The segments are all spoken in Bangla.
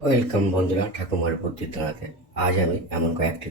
ওয়েলকাম বন্ধুরা ঠাকুমার বুদ্ধিতলাতে। আজ আমি এমন কয়েকটি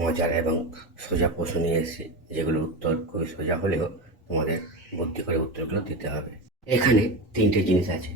মজার এবং সোজা প্রশ্ন নিয়ে এসেছি, যেগুলোর উত্তর খুবই সোজা হলেও তোমাদের বুদ্ধি করে উত্তরগুলো দিতে হবে। এখানে তিনটে জিনিস আছে: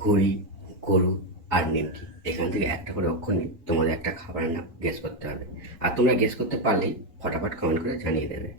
ঘুড়ি, গরু আর নিমকি। এখান থেকে একটা করে অক্ষর নিয়ে তোমাদের একটা খাবারের নাম গেস করতে হবে। আর তোমরা গেস করতে পারলেই ফটাফট কমেন্ট করে জানিয়ে দেবে।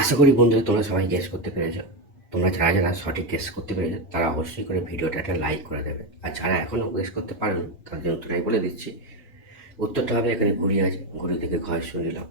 আশা করি বন্ধুরা তোমরা সবাই গেস করতে পেরেছো। তোমরা যারা যারা সঠিক গেস করতে পেরেছো তারা অবশ্যই করে ভিডিওটা একটা লাইক করে দেবে। আর যারা এখনও গেস করতে পারেনি তাদের উত্তরটাই বলে দিচ্ছি। উত্তরটা হবে, এখানে ঘুড়ি আছে, ঘুড়ি থেকে ঘয়স নিলাম।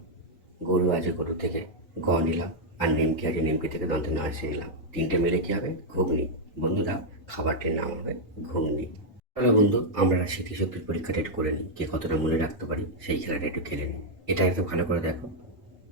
গরু আছে, গরু থেকে গ নিলাম। আর নিমকি আছে, নিমকি থেকে দন্তে নয়সে নিলাম। তিনটে মিলে কি হবে? ঘুগনি। বন্ধুরা, খাবারটির নাম হবে ঘুগনি। চলো বন্ধু, আমরা স্মৃতিশক্তির পরীক্ষাটা একটু করে নিই, কে কতটা মনে রাখতে পারি সেই খেলাটা একটু খেলে নিই। এটা একটু ভালো করে দেখো।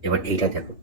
এবার এইটা দেখো।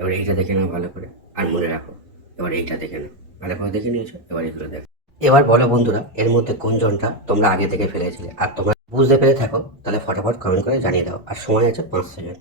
এবার এইটা দেখে নাও ভালো করে, আর মনে রাখো। এবার এইটা দেখে নাও, ভালো করে দেখে নিয়েছো, এবার এগুলো দেখো। এবার বলো বন্ধুরা, এর মধ্যে কোন জনটা তোমরা আগে থেকে ফেলেছিলে? আর তোমরা বুঝতে পেরে থাকো তাহলে ফটাফট কমেন্ট করে জানিয়ে দাও। আর সময় আছে 5 সেকেন্ড।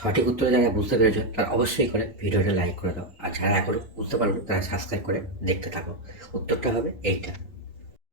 সঠিক উত্তর যারা বুঝতে পেরেছো তারা অবশ্যই করে ভিডিওটা লাইক করে দাও। আর যারা এখনো বুঝতে পারোনি তারা সাবস্ক্রাইব করে দেখতে থাকো। উত্তরটা হবে এইটা।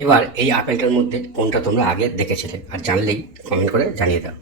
এবার এই আপেলটার মধ্যে কোনটা তোমরা আগে দেখেছিলে? আর জানলেই কমেন্ট করে জানিয়ে দাও।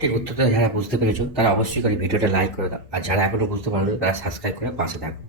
ঠিক উত্তরটা যারা বুঝতে পেরেছো তারা অবশ্যই করে ভিডিওটা লাইক করে দাও। আর যারা এখনো বুঝতে পারোনি তারা সাবস্ক্রাইব করে পাশে থাকো।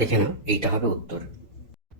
দেখে নাও, এইটা হবে উত্তর।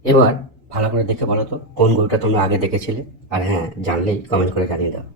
এবার ভালো করে দেখে বলো তো কোন গরুটা তোমরা আগে দেখেছিলে? আর হ্যাঁ, জানলেই কমেন্ট করে জানিয়ে দাও।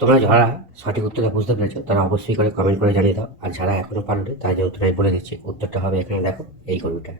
তোমরা যারা সঠিক উত্তরটা বুঝতে পেরেছো তারা অবশ্যই করে কমেন্ট করে জানিয়ে দাও। আর যারা এখনো পারোনি তারা যে উত্তরটাই বলে দিচ্ছি, উত্তরটা হবে এখানে দেখো, এই গরুটা।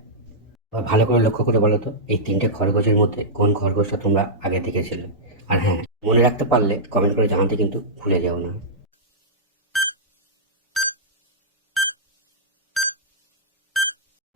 এবার ভালো করে লক্ষ্য করে বলো তো এই তিনটে খরগোশের মধ্যে কোন খরগোশটা তোমরা আগে দেখেছিলে? আর হ্যাঁ, মনে রাখতে পারলে কমেন্ট করে জানাতে কিন্তু ভুলে যাও না।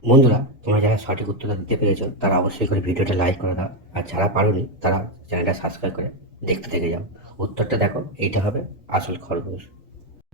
বন্ধুরা, তোমরা যারা সঠিক উত্তরটা দিতে পেরেছো তারা অবশ্যই করে ভিডিওটা লাইক করে দাও। আর যারা পারোনি তারা চ্যানেলটা সাবস্ক্রাইব করে দেখতে থেকে যাও। উত্তরটা দেখো, এইটা হবে আসল খরগোশ।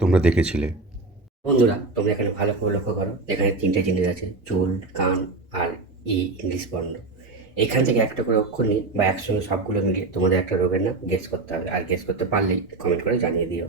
তোমরা দেখেছিলে। বন্ধুরা, তোমরা এখানে ভালো করে লক্ষ্য করো, এখানে তিনটে জিনিস আছে: চুল, কান আর ইংলিশ বর্ণ। এখান থেকে একটা করে অক্ষর নিয়ে বা একসঙ্গে সবগুলো মিলিয়ে তোমাদের একটা রোগের নাম গেস করতে হবে। আর গেস করতে পারলেই কমেন্ট করে জানিয়ে দিও।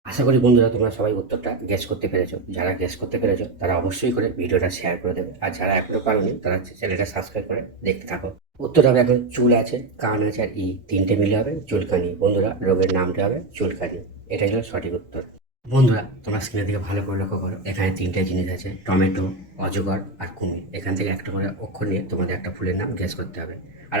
আশা করি বন্ধুরা তোমরা সবাই উত্তরটা গেস করতে পেরেছো। যারা গেস করতে পেরেছো তারা অবশ্যই করে ভিডিওটা শেয়ার করে দেবে। আর যারা এখনো পারোনি তারা চ্যানেলটা সাবস্ক্রাইব করে দেখতে থাকো। উত্তর হবে, এখন চুল আছে, কান আছে আর তিনটে মিলে হবে চুলকানি। বন্ধুরা, রোগের নামটা হবে চুলকানি। এটাই হলো সঠিক উত্তর। বন্ধুরা, তোমরা স্ক্রিনের দিকে ভালো করে লক্ষ্য করো, এখানে তিনটে জিনিস আছে: টমেটো, অজগর আর কুমির। এখান থেকে একটা করে অক্ষর নিয়ে তোমাদের একটা ফুলের নাম গেস করতে হবে। আর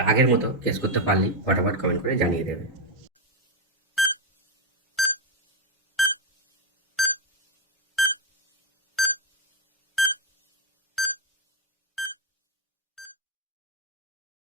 আগের মতো গেস করতে পারলেই ফটাফট কমেন্ট করে জানিয়ে দেবে।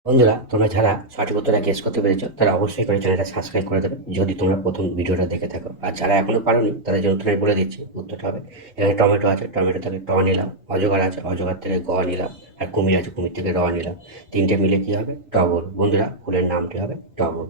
বন্ধুরা, তোমরা যারা সঠিক উত্তরটা গেস করতে পেরেছো তারা অবশ্যই করে চ্যানেলটা সাবস্ক্রাইব করে দেবে যদি তোমরা প্রথম ভিডিওটা দেখে থাকো। আর যারা এখনো পারোনি তাদের যে উত্তরটা বলে দিচ্ছি, উত্তরটা হবে এখানে টমেটো আছে, টমেটো থেকে ট নিলাম। অজগর আছে, অজগর থেকে গ নিলাম। আর কুমির আছে, কুমির থেকে র নিলাম। তিনটে মিলে কি হবে? টগর। বন্ধুরা, ফুলের নামটি হবে টগর।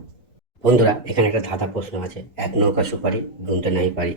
বন্ধুরা, এখানে একটা ধাঁধা প্রশ্ন আছে: এক নৌকা সুপারি, গুনতে নাই পারি।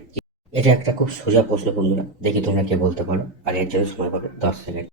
এটা একটা খুব সোজা প্রশ্ন বন্ধুরা, দেখি তোমরা কে বলতে পারো। আর এর জন্য সময় পাবে 10 সেকেন্ড।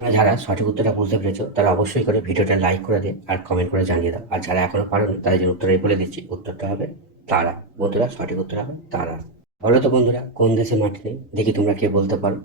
তোমরা যারা সঠিক উত্তরটা বুঝতে পেরেছো তারা অবশ্যই করে ভিডিওটা লাইক করে দে আর কমেন্ট করে জানিয়ে দাও। আর যারা এখনো পারোনি তাদের জন্য উত্তরটাই বলে দিচ্ছি, উত্তরটা হবে তারা। বন্ধুরা, সঠিক উত্তর হবে তারা। বলো তো বন্ধুরা, কোন দেশে মাটি নেই? দেখি তোমরা কে বলতে পারো।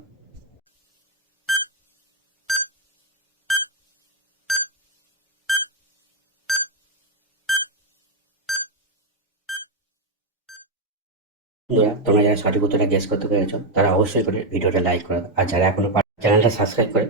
বন্ধুরা, তোমরা যারা সঠিক উত্তরটা গেস করতে পেরেছো তারা অবশ্যই করে ভিডিওটা লাইক করে দাও। আর যারা এখনো চ্যানেলটা সাবস্ক্রাইব করে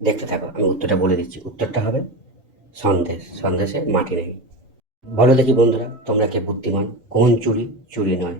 দেখতে থাকো, আমি উত্তরটা বলে দিচ্ছি, উত্তরটা হবে সন্দেশ। সন্দেশে মাটি নেই। বলো দেখি বন্ধুরা, তোমরা কে বুদ্ধিমান? কোন চুড়ি চুড়ি নয়?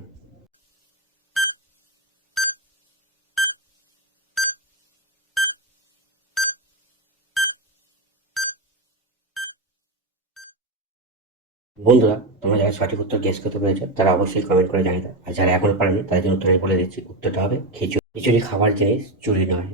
বন্ধুরা, তোমরা যারা সঠিক উত্তর গেস করতে পেরেছো তারা অবশ্যই কমেন্ট করে জানিয়ে দাও। আর যারা এখনো পারেনি তাদের জন্য উত্তর আমি বলে দিচ্ছি, উত্তরটা হবে খিচুড়ি। খিচুড়ি খাবার জিনিস, চুরি নয়।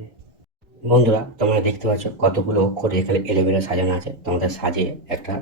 বন্ধুরা, তোমরা দেখতে পাচ্ছ কতগুলো অক্ষর এখানে এলোমেলো সাজানো আছে। তোমাদের সাজিয়ে একটা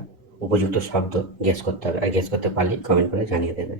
উপযুক্ত শব্দ গেস করতে হবে, আর গেস করতে পারলে কমেন্ট করে জানিয়ে দেবে।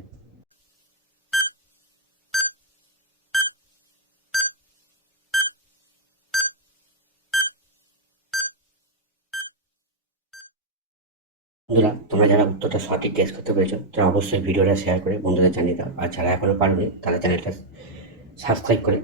বন্ধুরা, তোমরা যারা উত্তরটা সঠিক গেস করতে পেরেছো তারা অবশ্যই ভিডিওটা শেয়ার করে বন্ধুদের জানিয়ে দাও। আর যারা এখনো পারোনি তারা চ্যানেলটা সাবস্ক্রাইব করে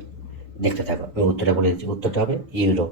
দেখতে থাকো। আমি উত্তরটা বলে দিচ্ছি, উত্তরটা হবে ইউরোপ।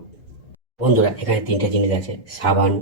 বন্ধুরা, এখানে তিনটে জিনিস আছে, সাবান,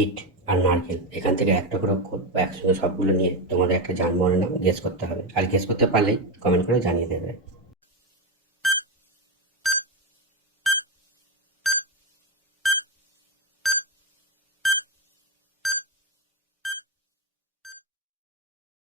ইট আর নারকেল। এখান থেকে একটা করে অক্ষর বা একসঙ্গে সবগুলো নিয়ে তোমাদের একটা যানবাহনের নাম গেস করতে হবে, আর গেস করতে পারলেই কমেন্ট করে জানিয়ে দেবে।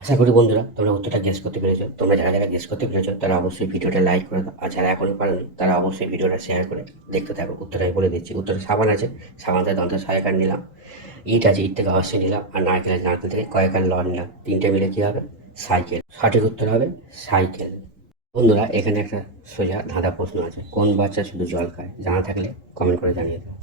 আশা করি বন্ধুরা তোমরা উত্তরটা গেস করতে পেরেছো। তোমরা যারা যারা গেস করতে পেরেছো তারা অবশ্যই ভিডিওটা লাইক করে দাও, আর যারা এখনো পারেনি তারা অবশ্যই ভিডিওটা শেয়ার করে দেখতে থাকো। উত্তরটা আমি বলে দিচ্ছি, উত্তরটা সাবান আছে, সাবান থেকে দন্তের সহায়কার নিলাম। ইট আছে, ইট থেকে হর্ষে নিলাম। আর নারকেল আছে, নারকেল থেকে কয়েকার ল নিলাম। তিনটে মিলে কী হবে? সাইকেল। সঠিক উত্তর হবে সাইকেল। বন্ধুরা, এখানে একটা সোজা ধাঁধা প্রশ্ন আছে, কোন বাচ্চা শুধু জল খায়? জানা থাকলে কমেন্ট করে জানিয়ে দাও।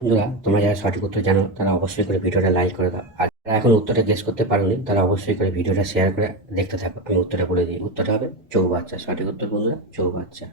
বন্ধুরা, তোমরা যারা সঠিক উত্তর জানো তারা অবশ্যই করে ভিডিওটা লাইক করে দাও, আর যারা এখন উত্তরটা গেস করতে পারোনি তারা অবশ্যই করে ভিডিওটা শেয়ার করে দেখতে থাকো। আমি উত্তরটা বলে দিই, উত্তরটা হবে চৌবাচ্চা। সঠিক উত্তর বন্ধুরা, চৌবাচ্চা।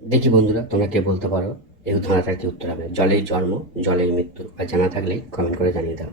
দেখি বন্ধুরা, তোমরা কে বলতে পারো এই ধাঁধাটার কি উত্তর হবে? জলেই জন্ম, জলেই মৃত্যু। আর জানা থাকলে কমেন্ট করে জানিয়ে দাও।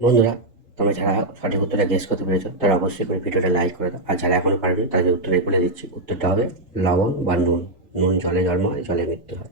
বন্ধুরা, তোমরা যারা সঠিক উত্তরটা গেস করতে পেরেছো তারা অবশ্যই করে ভিডিওটা লাইক করে দাও, আর যারা এখনো পারেনি তাদের উত্তরটাই বলে দিচ্ছি, উত্তরটা হবে লবণ বা নুন। নুন জলে জন্ম হয়, জলে মৃত্যু হয়।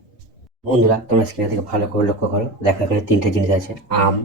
বন্ধুরা, তোমরা স্ক্রিনে থেকে ভালো করে লক্ষ্য করো, দেখো এখানে তিনটে জিনিস আছে, আম,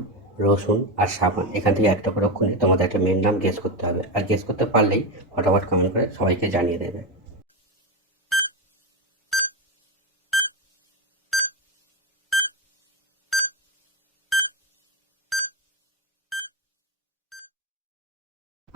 রসুন আর সাবান। এখান থেকে একটা করে অক্ষর নিয়ে তোমাদের একটা মেন নাম গেস করতে হবে, আর গেস করতে পারলেই ফটাফট কমেন্ট করে সবাইকে জানিয়ে দেবে।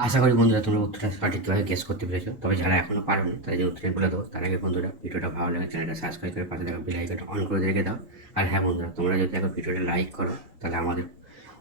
আশা করি বন্ধুরা তোমরা উত্তরটা সঠিকভাবে গেস করতে পেরেছো। তবে যারা এখনো পারোনি তাদের যে উত্তরটা বলে দেবো, তার আগে বন্ধুরা ভিডিওটা ভালো লাগে চ্যানেলটা সাবস্ক্রাইব করে পাশে থাকা বেল আইকনটা অন করে রেখে দাও। আর হ্যাঁ বন্ধুরা, তোমরা যদি এখন ভিডিওটা লাইক করো তাহলে আমাদের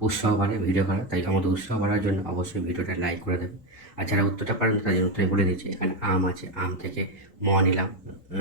উৎসাহ বাড়ে ভিডিও করা। তাই আমাদের উৎসাহ বাড়ার জন্য অবশ্যই ভিডিওটা লাইক করে দেবে। আর যারা উত্তরটা পারেন তাদের উত্তরে বলে দিচ্ছি, এখানে আম আছে, আম থেকে ম নিলাম।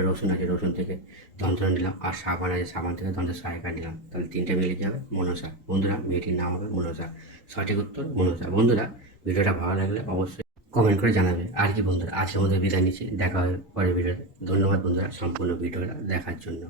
রসুন আছে, রসুন থেকে দন্ত্র নিলাম। আর সাবান আছে, সাবান থেকে দন্তের সহায়িকা নিলাম। তাহলে তিনটে মিলে কী হবে? মনসা। বন্ধুরা, মেয়েটির নাম হবে মনসা। সঠিক উত্তর মনসা। বন্ধুরা, ভিডিওটা ভালো লাগলে অবশ্যই কমেন্ট করে জানাবে। আর কি বন্ধুরা, আজকে আমাদের বিদায় নিচ্ছি, দেখা হবে পরের ভিডিওতে। ধন্যবাদ বন্ধুরা সম্পূর্ণ ভিডিওটা দেখার জন্য।